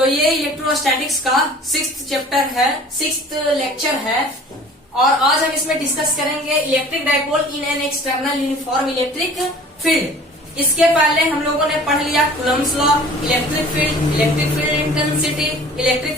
तो ये इलेक्ट्रोस्टैटिक्स का 6th चैप्टर है, 6th लेक्चर है और आज हम इसमें डिस्कस करेंगे electric dipole in an external uniform electric field. इसके पहले हम लोगों ने पढ़ लिया Coulomb's law, electric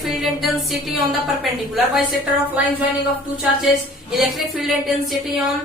field intensity on the perpendicular bisector of line joining of two charges, electric field intensity on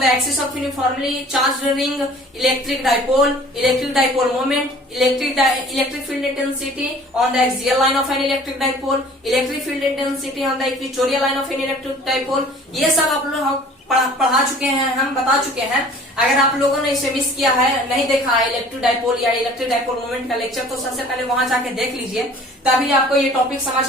the axis of uniformly charged ring, electric dipole moment, electric field intensity on the axial line of N electric dipole, electric field intensity on the equatorial line of N electric dipole. ये सब आप लोग पढ़ा चुके हैं, हम बता चुके हैं। अगर आप लोगों ने इसे मिस किया है, नहीं देखा है इलेक्ट्रिक डाइपोल या इलेक्ट्रिक डाइपोल मोमेंट का लेक्चर, तो सबसे पहले वहां जाके देख लीजिए, तभी आपको ये टॉपिक समझ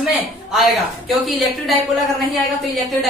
में आएगा। क्योंकि इलेक्ट्रिक डाइपोल अगर नहीं आएगा तो इलेक्ट्रिक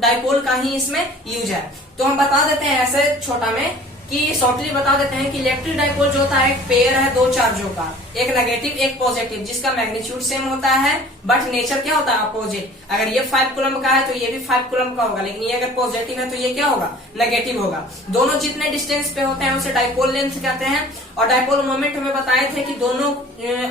डाइपोल का ही इसमें यूज है। तो हम बता देते हैं ऐसे छोटा में कि शॉर्टली बता देते हैं कि इलेक्ट्रिक डाइपोल जो होता है एक पेयर है दो चार्जों का, एक नेगेटिव एक पॉजिटिव, जिसका मैग्नीट्यूड सेम होता है बट नेचर क्या होता है अपोजिट। अगर ये 5 कूलम्ब का है तो ये भी 5 कूलम्ब का होगा, लेकिन ये अगर पॉजिटिव है तो ये क्या होगा, नेगेटिव होगा। दोनों जितने डिस्टेंस पे होते हैं उसे डाइपोल लेंथ कहते हैं। और डाइपोल मोमेंट हमें बताए थे कि दोनों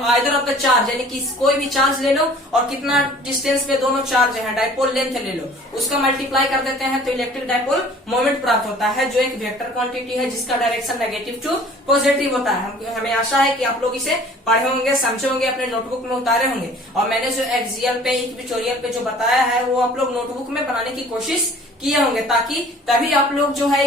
आइदर ऑफ द चार्ज, यानी कि कोई भी चार्ज ले लो और कितना डिस्टेंस पे दोनों चार्ज है, डाइपोल लेंथ ले लो, उसका मल्टीप्लाई कर देते हैं तो इलेक्ट्रिक डाइपोल मोमेंट प्राप्त होता है, जो एक वेक्टर क्वांटिटी है जिसका डायरेक्शन नेगेटिव टू पॉजिटिव होता है। हमें आशा है कि आप लोग इसे पढ़े होंगे, समझे होंगे, अपने नोटबुक में उतारे होंगे। और मैंने जो एक्सियल पे इक्वेटोरियल पे जो बताया है वो आप लोग नोटबुक में बनाने की कोशिश किए होंगे, ताकि तभी आप लोग जो है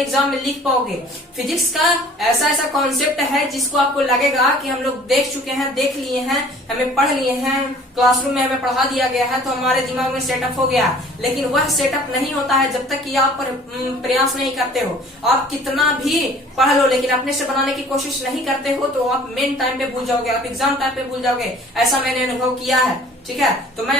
एग्जाम में लिख पाओगे। फिजिक्स का ऐसा कॉन्सेप्ट है जिसको आपको लगेगा कि हम लोग देख चुके हैं, देख लिए हैं, हमें पढ़ लिए हैं, क्लासरूम में हमें पढ़ा दिया गया है, तो हमारे दिमाग में सेटअप हो गया। लेकिन वह सेटअप नहीं होता है जब तक कि आप प्रयास नहीं करते हो। आप कितना भी पढ़ लो लेकिन अपने से बनाने की कोशिश नहीं करते हो तो आप मेन टाइम पे भूल जाओगे, आप एग्जाम टाइम पे भूल जाओगे। ऐसा मैंने अनुभव किया है, ठीक है। तो मैं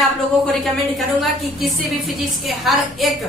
आप लोगों को रिकमेंड करूंगा कि किसी भी फिजिक्स के हर एक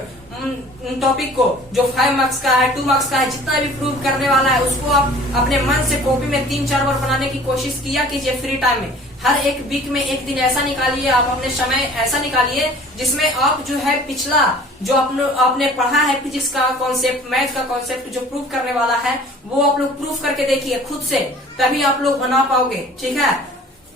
टॉपिक को, जो 5 मार्क्स का है, 2 मार्क्स का है, जितना भी प्रूव करने वाला है, उसको आप अपने मन से कॉपी में 3-4 बार बनाने की कोशिश किया कीजिए फ्री टाइम में। हर एक वीक में एक दिन ऐसा निकालिए, आप अपने समय ऐसा निकालिए जिसमें आप जो है पिछला जो आपने पढ़ा है फिजिक्स का कॉन्सेप्ट, मैथ का कॉन्सेप्ट जो प्रूव करने वाला है, वो आप लोग प्रूव करके देखिए खुद से, तभी आप लोग बना पाओगे, ठीक है।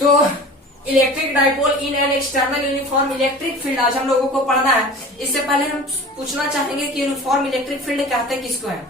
तो electric dipole in an external uniform electric field आज हम लोगों को पढ़ना है। इससे पहले हम पूछना चाहेंगे कि यूनिफॉर्म इलेक्ट्रिक फील्ड कहते हैं किसको है।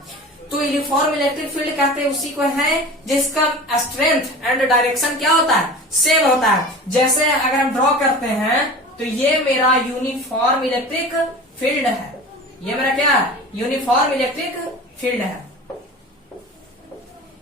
तो यूनिफॉर्म इलेक्ट्रिक फील्ड कहते हैं उसी को है जिसका स्ट्रेंथ एंड डायरेक्शन क्या होता है, सेम होता है। जैसे अगर हम ड्रॉ करते हैं तो ये मेरा यूनिफॉर्म इलेक्ट्रिक फील्ड है, ये मेरा क्या है, यूनिफॉर्म इलेक्ट्रिक फील्ड है।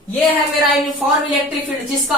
ये है मेरा यूनिफॉर्म इलेक्ट्रिक फील्ड जिसका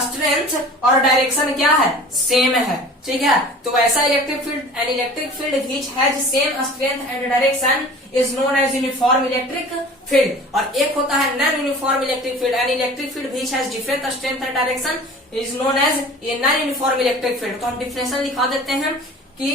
स्ट्रेंथ और डायरेक्शन क्या है, सेम है, ठीक है। तो वैसा electric field, an electric field which has same strength and direction is known as uniform electric field. और एक होता है non uniform electric field, an electric field which has different strength and direction is known as non uniform electric field. तो हम definition लिखा देते हैं कि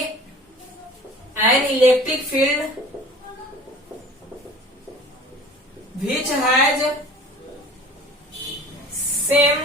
an electric field which has same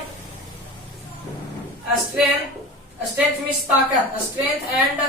strength means ताकत, strength and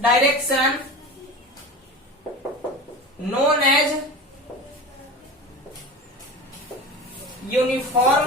direction known as uniform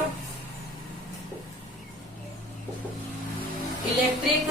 electric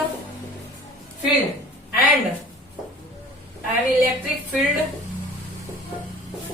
field and an electric field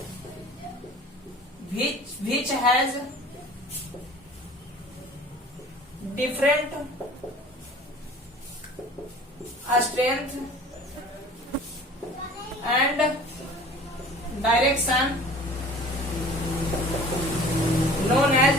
which has different strength and direction known as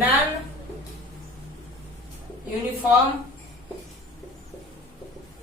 non-uniform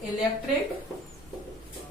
electric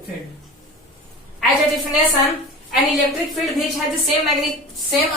field. As a definition, an electric field which has the same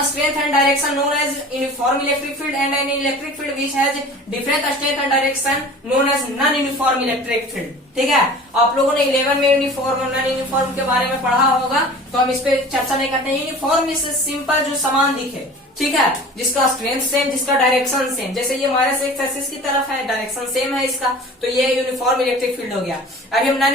strength and direction known as uniform electric field and an electric field which has different strength and direction known as non-uniform electric field, ठीक है। आप लोगों ने 11 में uniform और non uniform के बारे में पढ़ा होगा, तो हम इस पे चर्चा नहीं करते हैं। यूनिफॉर्म इस सिंपल जो समान दिखे, ठीक है, जिसका स्ट्रेंथ सेम, जिसका डायरेक्शन सेम। जैसे ये माइनस एक्स एक्सिस की तरफ है, डायरेक्शन सेम है इसका, तो ये यूनिफॉर्म इलेक्ट्रिक फील्ड हो गया। अभी हम नॉन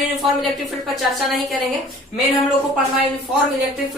यूनिफॉर्म इलेक्ट्रिक फील्ड पर चर्चा नहीं करेंगे, मेन हम लोग को पढ़ना है यूनिफॉर्म इलेक्ट्रिक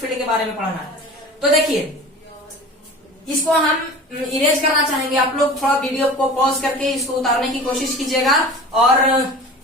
फील्ड के बारे में पढ़ना है। तो देखिए इसको हम इरेज करना चाहेंगे। आप लोग थोड़ा वीडियो को पॉज करके इसको उतारने की कोशिश कीजिएगा और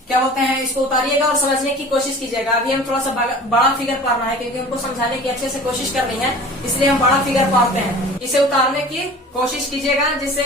क्या बोलते हैं, इसको उतारिएगा और समझने की कोशिश कीजिएगा। अभी हम थोड़ा सा बड़ा फिगर पढ़ना है क्योंकि हमको समझाने की अच्छे से कोशिश करनी है, इसलिए हम बड़ा फिगर पढ़ते हैं। इसे उतारने की कोशिश कीजिएगा, जिससे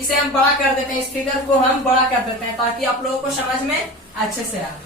इसे हम बड़ा कर देते हैं, इस फिगर को हम बड़ा कर देते हैं ताकि आप लोगों को समझ में अच्छे से आए।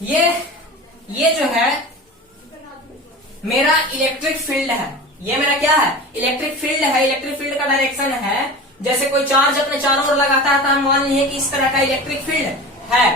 ये जो है मेरा इलेक्ट्रिक फील्ड है। ये मेरा क्या है? इलेक्ट्रिक फील्ड है। इलेक्ट्रिक फील्ड का डायरेक्शन है, जैसे कोई चार्ज अपने चारों ओर लगाता है तो हम मान लीजिए कि इस तरह का इलेक्ट्रिक फील्ड है,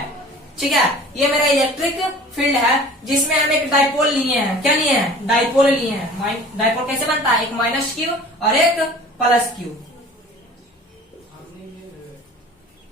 ठीक है। ये मेरा इलेक्ट्रिक फील्ड है जिसमें हम एक डाइपोल लिए हैं। क्या लिए हैं? डाइपोल लिए हैं। डाइपोल कैसे बनता है? एक माइनस क्यू और एक प्लस क्यू,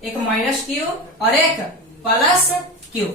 एक माइनस क्यू और एक प्लस क्यू।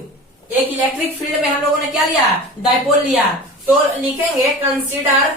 एक इलेक्ट्रिक फील्ड में हम लोगों ने क्या लिया? डाइपोल लिया। तो लिखेंगे कंसीडर,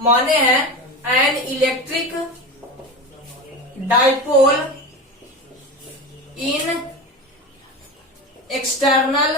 माने हैं एन इलेक्ट्रिक डाइपोल इन एक्सटर्नल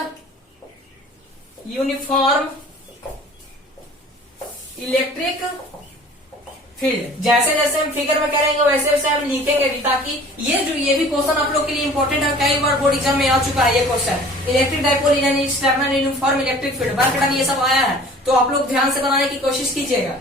यूनिफॉर्म इलेक्ट्रिक फील्ड। जैसे जैसे हम फिगर में करेंगे वैसे वैसे हम लिखेंगे भी, ताकि ये भी क्वेश्चन आप लोग के लिए इंपॉर्टेंट है। कई बार बोर्ड एग्जाम में आ चुका है ये क्वेश्चन। इलेक्ट्रिक डाइपोल इन external uniform electric field, work done, ये सब आया है, तो आप लोग ध्यान से बनाने की कोशिश कीजिएगा।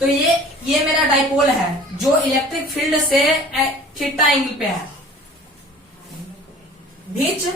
तो ये मेरा डाइपोल है जो इलेक्ट्रिक फील्ड से थीटा एंगल पे है। बीच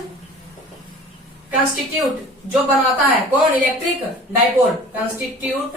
कंस्टिट्यूट जो बनाता है कौन? Electric dipole constitute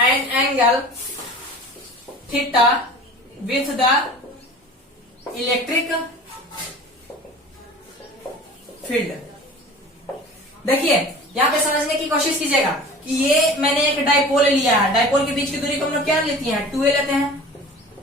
an angle theta with the electric field. देखिए यहाँ पे समझने की कोशिश कीजिएगा कि ये मैंने एक डाइपोल लिया है। डाइपोल के बीच की दूरी को हम लोग क्या लेती हैं? 2a लेते हैं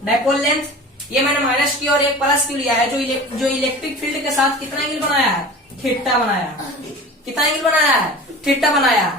डाइपोल लेंथ। ये मैंने माइनस क्यू और एक प्लस क्यू लिया है जो इलेक्ट्रिक फील्ड के साथ कितना एंगल बनाया है? थीटा बनाया। कितना एंगल बनाया है? थीटा बनाया।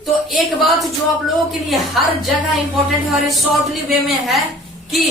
तो एक बात जो आप लोगों के लिए हर जगह इंपॉर्टेंट है और शॉर्टली वे में है कि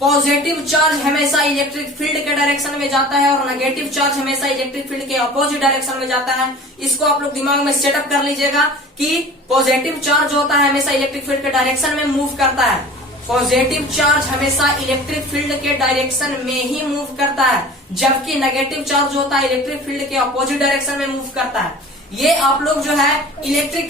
पॉजिटिव चार्ज हमेशा इलेक्ट्रिक फील्ड के डायरेक्शन में जाता है और नेगेटिव चार्ज हमेशा इलेक्ट्रिक फील्ड के अपोजिट डायरेक्शन में जाता है। इसको आप लोग दिमाग में सेटअप कर लीजिएगा कि पॉजिटिव चार्ज होता है हमेशा इलेक्ट्रिक फील्ड के डायरेक्शन में मूव करता है। पॉजिटिव चार्ज हमेशा इलेक्ट्रिक फील्ड के डायरेक्शन में ही मूव करता है, जबकि नेगेटिव चार्ज होता है इलेक्ट्रिक फील्ड के अपोजिट डायरेक्शन में मूव करता है। ये आप लोग जो है इलेक्ट्रिक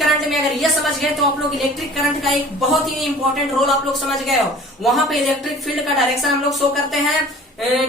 करंट में अगर ये समझ गए तो आप लोग इलेक्ट्रिक करंट का एक बहुत ही इंपॉर्टेंट रोल आप लोग समझ गए हो। वहां पे इलेक्ट्रिक फील्ड का डायरेक्शन हम लोग शो करते हैं,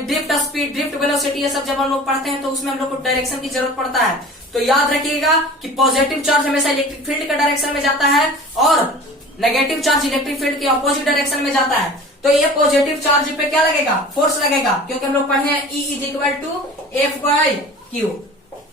ड्रिफ्ट स्पीड, ड्रिफ्ट वेलोसिटी, ये सब जब हम लोग पढ़ते हैं तो उसमें हम लोग को डायरेक्शन की जरूरत पड़ता है। तो याद रखिएगा कि पॉजिटिव चार्ज हमेशा इलेक्ट्रिक फील्ड के डायरेक्शन में जाता है और नेगेटिव चार्ज इलेक्ट्रिक फील्ड के अपोजिट डायरेक्शन में जाता है। तो ये पॉजिटिव चार्ज पे क्या लगेगा? फोर्स लगेगा, क्योंकि हम लोग पढ़े हैं E is equal to F by q.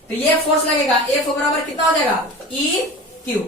तो ये फोर्स लगेगा, एफ बराबर कितना हो जाएगा? E q.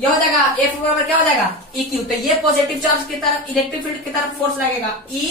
यह हो जाएगा एफ बराबर क्या हो जाएगा? E q. तो ये पॉजिटिव चार्ज की तरफ इलेक्ट्रिक फील्ड की तरफ फोर्स लगेगा ई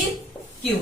क्यू।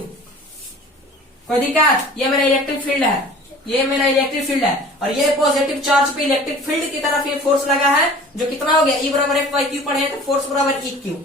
कोई दिक्कत? ये मेरा इलेक्ट्रिक फील्ड है, ये मेरा इलेक्ट्रिक फील्ड है और ये पॉजिटिव चार्ज पे इलेक्ट्रिक फील्ड की तरफ ये फोर्स लगा है जो कितना हो गया? ई बराबर एफ बाई क्यू पढ़े हैं, तो फोर्स बराबर ई क्यू।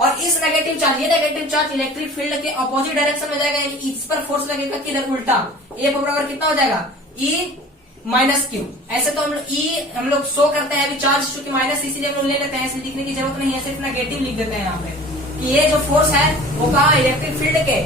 और इस नेगेटिव चार्ज, ये नेगेटिव चार्ज इलेक्ट्रिक फील्ड के अपोजिट डायरेक्शन में जाएगा, यानी इस पर फोर्स लगेगा किधर? उल्टा। एफ बराबर कितना हो जाएगा? E minus Q. ऐसे तो हम लोग शो करते हैं अभी चार्ज, चूंकि माइनस इसीलिए हम लोग ले लेते हैं, ऐसे लिखने की जरूरत नहीं है, सिर्फ नेगेटिव लिख देते हैं यहाँ पे कि ये जो फोर्स है वो कहा? इलेक्ट्रिक फील्ड के,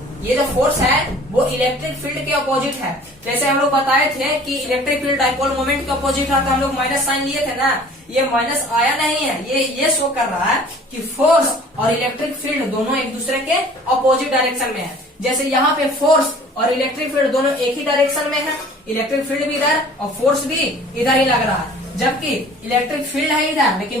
ये जो फोर्स है वो इलेक्ट्रिक फील्ड के अपोजिट है। जैसे हम लोग बताए थे कि इलेक्ट्रिक फील्ड डाइपोल मोमेंट के अपोजिट है, तो हम लोग माइनस साइन लिए थे ना, ये माइनस आया नहीं है, ये शो कर रहा है कि फोर्स और इलेक्ट्रिक फील्ड दोनों एक दूसरे के अपोजिट डायरेक्शन में है। जैसे यहाँ पे फोर्स और इलेक्ट्रिक फील्ड दोनों एक ही डायरेक्शन में है, इलेक्ट्रिक फील्ड भी इधर और फोर्स भी इधर ही लग रहा है, जबकि इलेक्ट्रिक फील्ड है इधर लेकिन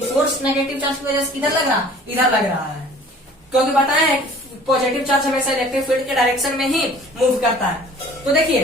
फोर्स नेगेटिव चार्ज की वजह से किधर लग रहा? इधर लग रहा है, क्योंकि बताया है पॉजिटिव चार्ज हमेशा इलेक्ट्रिक फील्ड के डायरेक्शन में ही मूव करता है। तो देखिए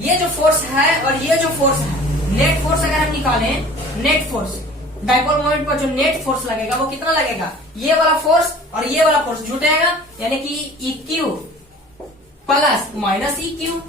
ये जो फोर्स है और ये जो फोर्स है, नेट फोर्स अगर हम निकालें, नेट फोर्स डाइपोल मोमेंट पर जो नेट फोर्स लगेगा वो कितना लगेगा? ये वाला फोर्स और ये वाला फोर्स जुटेगा, यानी कि E Q plus minus E Q.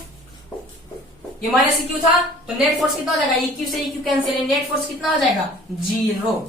ये माइनस ई क्यू था तो नेट फोर्स कितना हो जाएगा? ई क्यू से E Q cancel, net force कितना हो जाएगा? 0।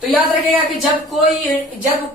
तो याद रखिएगा कि जब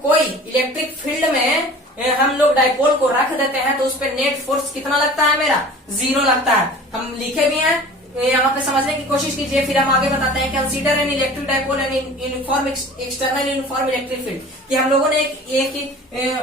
कोई इलेक्ट्रिक फील्ड में हम लोग डाइपोल को रख देते हैं तो उस पर नेट फोर्स कितना लगता है, मेरा 0 लगता है। हम लिखे भी हैं, यहाँ पे समझने की कोशिश कीजिए, फिर हम आगे बताते हैं। Consider an electric dipole an uniform external uniform electric field, कि हम लोगों ने एक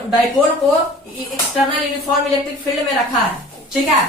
डाइपोल को एक्सटर्नल यूनिफॉर्म इलेक्ट्रिक फील्ड में रखा है, ठीक है,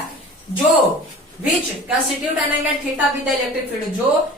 जो which constitute an angle theta with the electric field, जो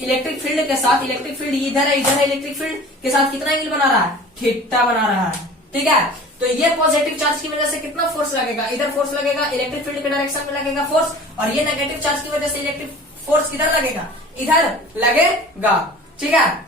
इलेक्ट्रिक फील्ड के साथ, इलेक्ट्रिक फील्ड इधर है इलेक्ट्रिक फील्ड के साथ कितना एंगल बना रहा है, थीटा बना रहा है, ठीक है। तो ये पॉजिटिव चार्ज की वजह से कितना फोर्स लगेगा, इधर फोर्स लगेगा, इलेक्ट्रिक फील्ड के डायरेक्शन में लगेगा फोर्स, और ये नेगेटिव चार्ज की वजह से इलेक्ट्रिक फोर्स किधर लगेगा, इधर लगेगा, ठीक है।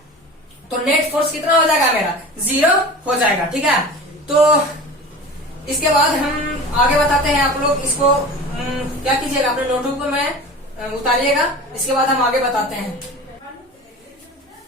तो नेट फोर्स कितना हो जाएगा, मेरा 0 हो जाएगा, ठीक है। तो इसके बाद हम आगे बताते हैं, आप लोग इसको क्या कीजिएगा, अपने नोटबुक में उतारिएगा, इसके बाद हम आगे बताते हैं।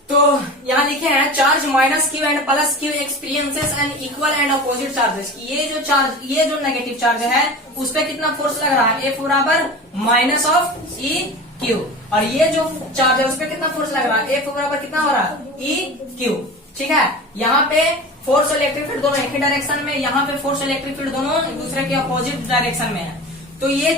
तो यहाँ लिखे हैं charge minus Q and plus Q experiences and equal and opposite charges. ये जो नेगेटिव चार्ज है उस पर कितना फोर्स लग रहा है, F बराबर माइनस ऑफ ई क्यू, और ये जो चार्ज है उस पर कितना फोर्स लग रहा है, F बराबर कितना हो रहा है, ई क्यू, ठीक है। यहाँ पे फोर्स और इलेक्ट्रिक फील्ड दोनों एक ही डायरेक्शन में, यहाँ पे फोर्स और इलेक्ट्रिक फील्ड दोनों एक दूसरे के अपोजिट डायरेक्शन में है। तो ये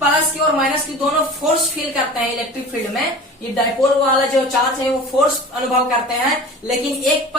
प्लस की और माइनस की दोनों फोर्स फील करते हैं इलेक्ट्रिक फील्ड में। ये डाइपोल वाला जो चार्ज है वो फोर्स अनुभव करते हैं, लेकिन एक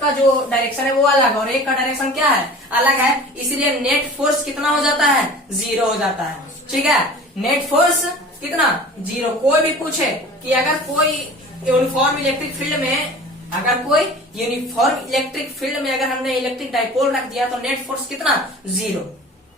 का जो डायरेक्शन है वो अलग, और एक का डायरेक्शन क्या है, अलग है, इसलिए नेट फोर्स कितना हो जाता है, 0 हो जाता है, ठीक है। नेट फोर्स कितना, 0। कोई भी पूछे कि अगर कोई यूनिफॉर्म इलेक्ट्रिक फील्ड में, अगर हमने इलेक्ट्रिक डाइपोल रख दिया तो नेट फोर्स कितना, 0,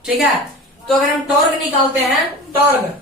ठीक है। तो अगर हम टॉर्क निकालते हैं, टॉर्क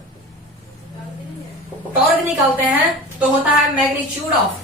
निकालते हैं तो होता है magnitude of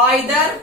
either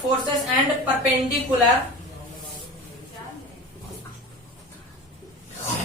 forces and perpendicular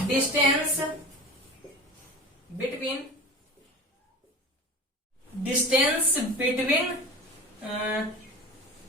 distance between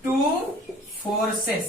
two forces.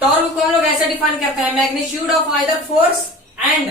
Torque को हम लोग ऐसे डिफाइन करते हैं, magnitude of either force and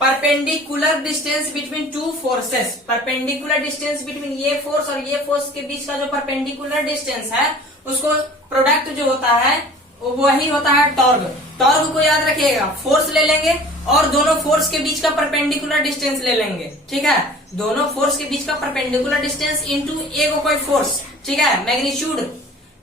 perpendicular distance between two forces. Perpendicular distance between ये फोर्स और ये फोर्स के बीच का जो परपेंडिकुलर डिस्टेंस है, उसको प्रोडक्ट जो होता है वही होता है टॉर्क। टॉर्क को याद रखिएगा, फोर्स ले लेंगे और दोनों फोर्स के बीच का परपेंडिकुलर डिस्टेंस ले लेंगे, ठीक है। दोनों फोर्स के बीच का परपेंडिकुलर डिस्टेंस इंटू एक कोई फोर्स, ठीक है, मैग्नीट्यूड,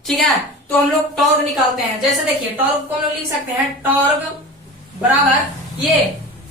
ठीक है। तो हम लोग टॉर्क निकालते हैं। जैसे देखिए, टॉर्क को हम लोग लिख सकते हैं, टॉर्क बराबर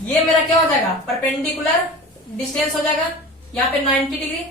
ये मेरा क्या हो जाएगा, परपेंडिकुलर डिस्टेंस हो जाएगा, यहाँ पे 90 डिग्री,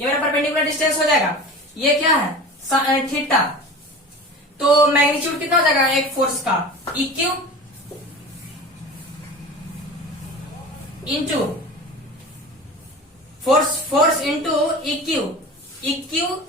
ये मेरा परपेंडिकुलर डिस्टेंस हो जाएगा। ये क्या है, थीटा। तो मैग्नीट्यूड कितना हो जाएगा एक फोर्स का, इक्यू इंटू फोर्स इंटू इक्यू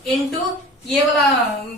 इंटू ये वाला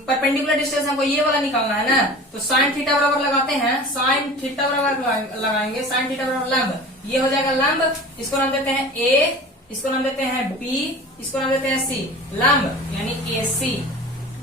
परपेंडिकुलर डिस्टेंस हमको ये वाला निकालना है ना, तो साइन थीटा बराबर लगाते हैं, साइन थीटा बराबर लगाएंगे, साइन थीटा बराबर लंब, ये हो जाएगा लंब, इसको नाम देते हैं ए, इसको नाम देते हैं बी, इसको नाम देते हैं सी। लंब यानी ए सी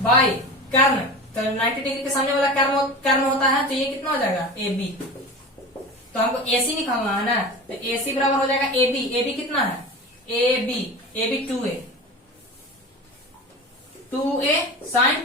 बाई कर्ण, तो 90 डिग्री के सामने वाला कर्ण होता है, तो ये कितना हो जाएगा, ए बी। तो हमको एसी निकालना है ना, तो एसी बराबर हो जाएगा ए बी कितना है, A B 2a sine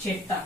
theta.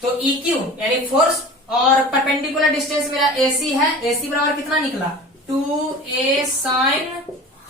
तो इक्यू यानी फोर्स और परपेंडिकुलर डिस्टेंस मेरा एसी है, एसी बराबर कितना निकला, 2a साइन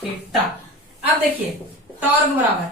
थीटा। अब देखिए टॉर्क बराबर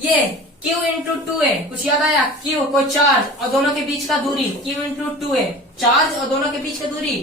ये Q इंटू 2a, कुछ याद आया, Q कोई चार्ज और दोनों के बीच का दूरी, Q इंटू 2a, चार्ज और दोनों के बीच का दूरी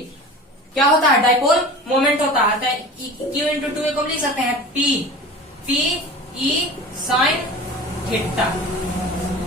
क्या होता है, डाइपोल मोमेंट होता है। Q इंटू 2a को लिख सकते हैं P E साइन थीटा।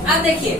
अब देखिए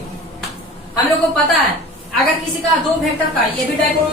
हम लोग को पता है, अगर किसी का दो वेक्टर का, ये भी डाइपोल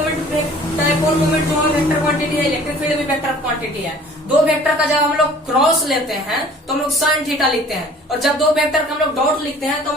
मोमेंट दोनों वेक्टर क्वांटिटी है, इलेक्ट्रिक फील्ड भी वेक्टर क्वांटिटी है। दो वेक्टर का जब हम लोग क्रॉस लेते हैं तो हम लोग साइन थीटा लिखते हैं, और जब दो वेक्टर का हम लोग डॉट लिखते हैं तो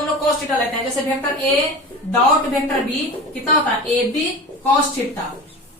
हम लोग कॉस थीटा लेते हैं। जैसे vector A dot vector B कितना होता है, ए बी कॉस थीटा,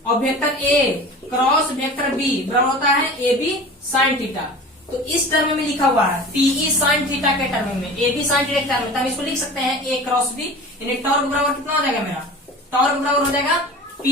और vector A cross vector B बराबर होता है ए बी साइन थीटा। तो इस टर्म में लिखा हुआ है पीई साइन थीटा के टर्म में, ए बी साइन थीटा के टर्म में, तो हम इसको लिख सकते हैं ए क्रॉस बी, यानी टॉर्क बराबर कितना हो जाएगा मेरा, टॉर्क बराबर हो जाएगा P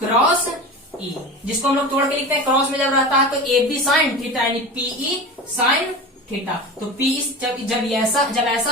क्रॉस E, जिसको हम लोग तोड़ के लिखते हैं क्रॉस में जब रहता है तो ए बी साइन थीटा यानी PE साइन थीटा। तो PE जब ऐसा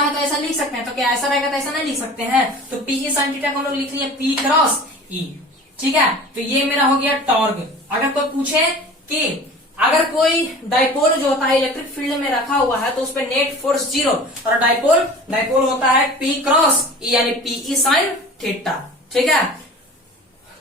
है तो ऐसा लिख सकते हैं, तो क्या ऐसा रहेगा तो ऐसा नहीं लिख सकते हैं, तो PE साइन थीटा को हम लोग लिख लिए P क्रॉस E। ठीक है, तो ये मेरा हो गया टॉर्क। अगर कोई पूछे कि अगर कोई डाइपोल जो होता है इलेक्ट्रिक फील्ड में रखा हुआ है तो उस पर नेट फोर्स 0 और डाइपोल होता है P क्रॉस E यानी PE साइन थीटा। ठीक है,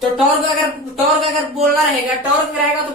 तो टॉर्क अगर बोलना रहेगा, टॉर्क रहेगा तो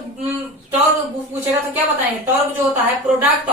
टॉर्क पूछेगा तो क्या बताएंगे, टॉर्क जो होता है प्रोडक्ट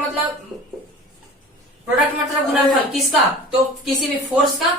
मतलब गुणनफल किसका, तो किसी भी फोर्स का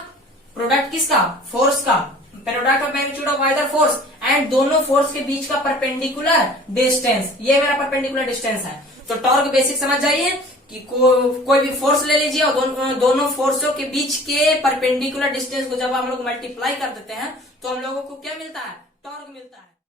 प्रोडक्ट, किसका फोर्स का, product of magnitude of either force and दोनों फोर्स के बीच का परपेंडिकुलर डिस्टेंस, ये मेरा परपेंडिकुलर डिस्टेंस है। तो टॉर्क बेसिक समझ जाइए कि कोई भी फोर्स ले लीजिए और दोनों फोर्सों के बीच के परपेंडिकुलर डिस्टेंस को जब हम लोग मल्टीप्लाई कर देते हैं तो हम लोगों को क्या मिलता है, टॉर्क मिलता है।